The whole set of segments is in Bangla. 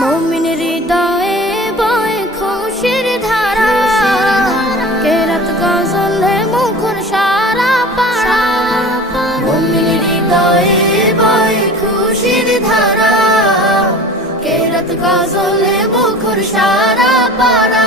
মুমিনের হৃদয়ে বয় খুশির ধারা, কেরাত গজলে মুখর সারা পাড়া। মুমিনের হৃদয়ে বয় খুশির ধারা, কেরাত গজলে মুখর সারা পাড়া।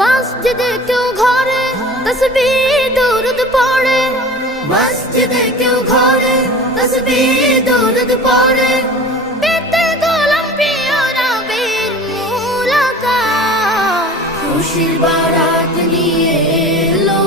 মসজিদে কেউ ঘরে তসবিহ দুরুদ পড়ে, মসজিদে কেউ ঘরে তসবিহ দুরুদ পড়ে। খুশির বারাত নিয়ে এলো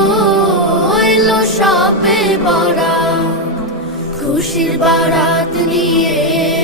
এলো শবে বরাত, খুশির বারাত নিয়ে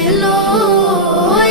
এলো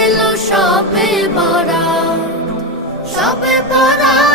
এলো শবে বরাত, শবে বরাত।